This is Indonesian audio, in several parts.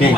Nih,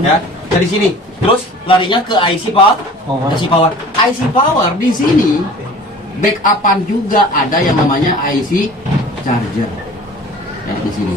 ya, dari sini. Terus larinya ke IC power. IC power. IC power di sini backupan juga ada yang namanya IC charger. Ya, di sini.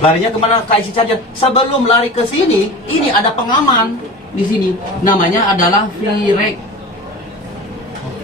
Larinya kemana? Ke IC charger. Sebelum lari ke sini, ini ada pengaman di sini. Namanya adalah VREC.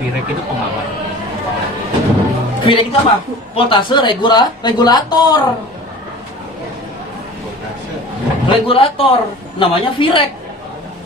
VREC itu pengaman. VREC itu apa? Voltase regulator. Regulator. Namanya VREC.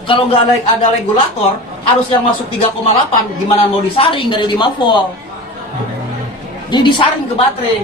Kalau nggak ada regulator, harus yang masuk 3,8. Gimana mau disaring dari 5 volt? Jadi disaring ke baterai.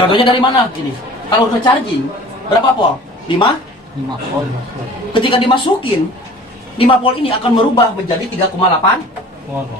Contohnya dari mana? Ini. Kalau udah charging, berapa volt? 5 volt. Ketika dimasukin, 5 volt ini akan merubah menjadi 3,8.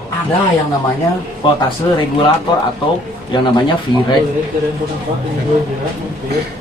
Ada yang namanya voltase regulator atau yang namanya VREC.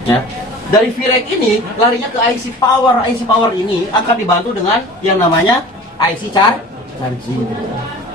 Ya. Dari VREC ini larinya ke IC power. IC power ini akan dibantu dengan yang namanya IC charging.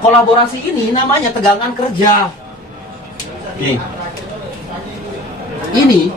Kolaborasi ini namanya tegangan kerja. Ini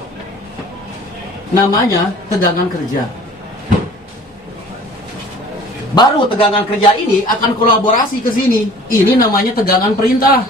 namanya tegangan kerja. Baru tegangan kerja ini akan kolaborasi ke sini. Ini namanya tegangan perintah.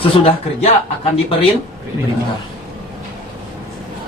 Sesudah kerja akan diperintah.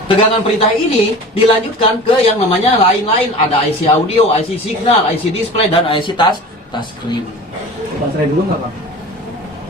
Tegangan perintah ini dilanjutkan ke yang namanya lain-lain. Ada IC audio, IC signal, IC display, dan IC touchscreen. Baterai dulu nggak, Pak?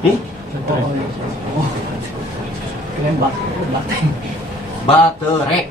Nih? Keren Baterai.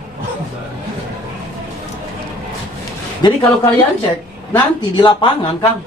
Jadi kalau kalian cek nanti di lapangan, Kang,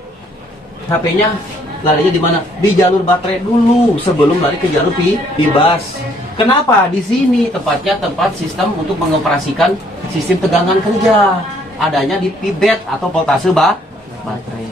HP-nya larinya di mana? Di jalur baterai dulu sebelum lari ke jalur bebas. Kenapa? Di sini tempatnya tempat sistem untuk mengoperasikan sistem tegangan kerja. Adanya di pibet atau voltase baterai.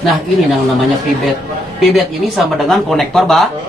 Nah, ini yang namanya pibet. Pibet ini sama dengan konektor baterai.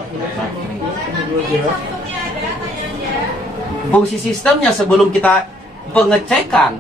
Fungsi sistemnya sebelum kita pengecekan,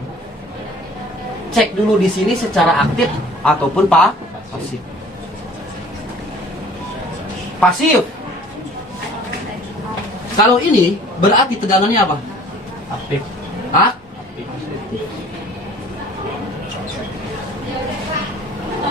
cek dulu di sini secara aktif ataupun pasif. Pasif. Kalau ini berarti tegangannya apa? Aktif.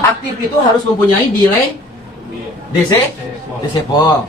Aktif itu harus mempunyai delay DC pol.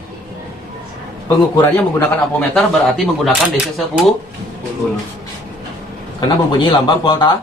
Pengukurannya menggunakan ampermeter berarti menggunakan DC 10. Karena mempunyai lambang volta.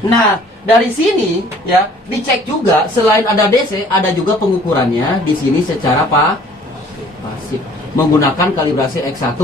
Nah, dari sini ya dicek juga selain ada DC, ada juga pengukurannya di sini secara pasif. Menggunakan kalibrasi X1,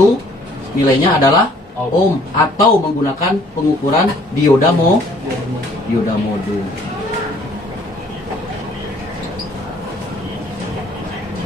nilainya adalah ohm atau menggunakan pengukuran dioda modul.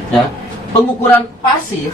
Ya, pengukuran pasif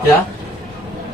ya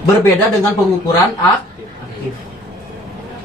berbeda dengan pengukuran aktif.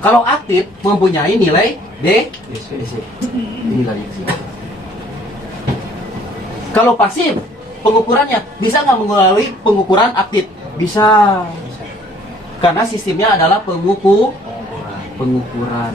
Kalau aktif mempunyai nilai DC. Ini lagi sini. Kalau pasif pengukurannya bisa nggak melalui pengukuran aktif? Bisa. Karena sistemnya adalah pengukuran.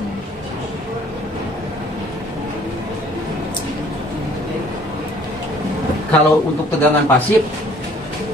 Kalau untuk tegangan pasif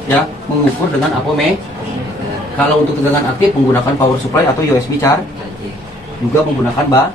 ya mengukur dengan ampermeter. Kalau untuk tegangan aktif menggunakan power supply atau USB charge. Juga menggunakan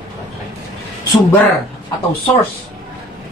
sumber atau source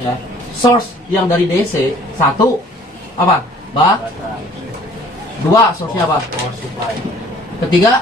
ya. Source yang dari DC 1 apa? 2 source-nya apa? Power supply. Ketiga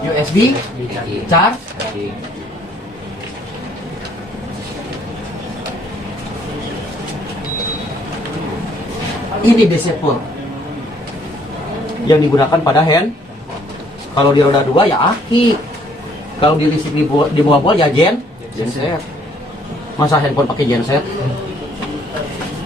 USB charge. Ini DC port yang digunakan pada hand. Kalau di roda 2 ya aki. Kalau di listrik di mobil ya genset. Masa handphone pakai genset?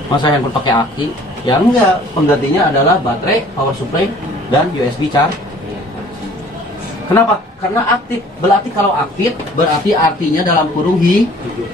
Masa handphone pakai aki? Ya enggak. Penggantinya adalah baterai, power supply, dan USB charge. Kenapa? Karena aktif. Berarti kalau aktif berarti artinya dalam kurung hidup.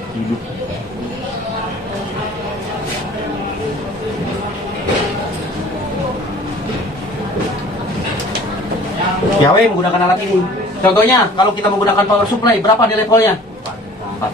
Yahweh menggunakan alat ini. Contohnya, kalau kita menggunakan power supply, berapa di levelnya? 4.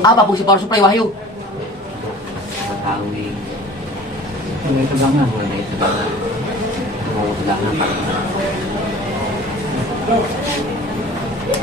Apa fungsi power supply, Wahyu? Mulai tegangan. mulai dari tegangan. Mau tegangan Pak.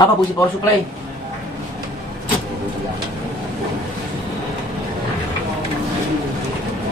Apa fungsi power supply?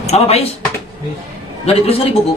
Apa Pak Is? Udah ditulis di buku?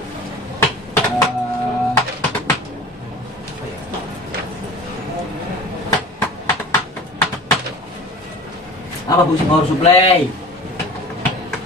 Apa fungsi power supply?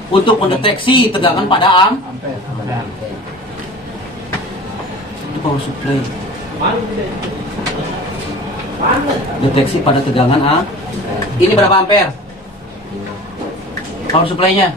Untuk mendeteksi tegangan pada Ampere. itu power supply. Deteksi pada tegangan Ini berapa ampere? Power supply-nya?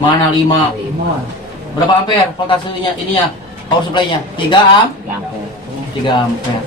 Mana 5? 5. Berapa ampere voltasenya ininya? Power supply-nya? 3 ampere.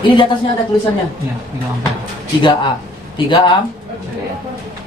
Ini di atasnya ada tulisannya. Ya, 3 ampere. 3A. 3 ampere.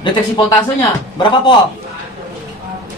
Deteksi voltasenya berapa volt?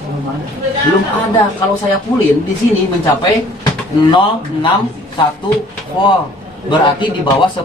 Belum ada. Belum ada. Kalau saya pulin di sini mencapai 061 volt. Berarti di bawah 10.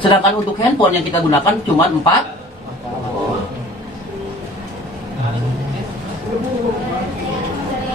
Sedangkan untuk handphone yang kita gunakan cuma 4.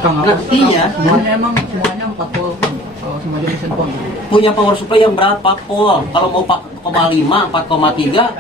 Artinya semuanya emang semuanya 4 volt kan? Kalau semua jenis handphone. punya power supply yang berapa volt? Kalau mau 4,5, 4,3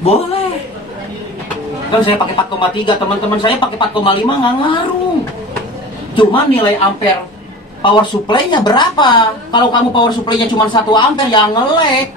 boleh. Kan saya pakai 4,3, teman-teman saya pakai 4,5 nggak ngaruh. Cuma nilai ampere power supply-nya berapa? Kalau kamu power supply-nya cuma 1 ampere ya nge-lag.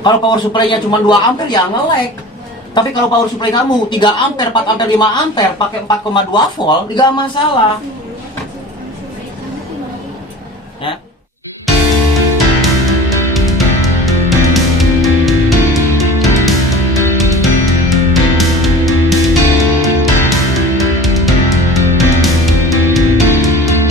Kalau power supply-nya cuma 2 ampere ya nge-lag. Tapi kalau power supply kamu 3 ampere, 4 ampere, 5 ampere pakai 4,2 volt, nggak masalah.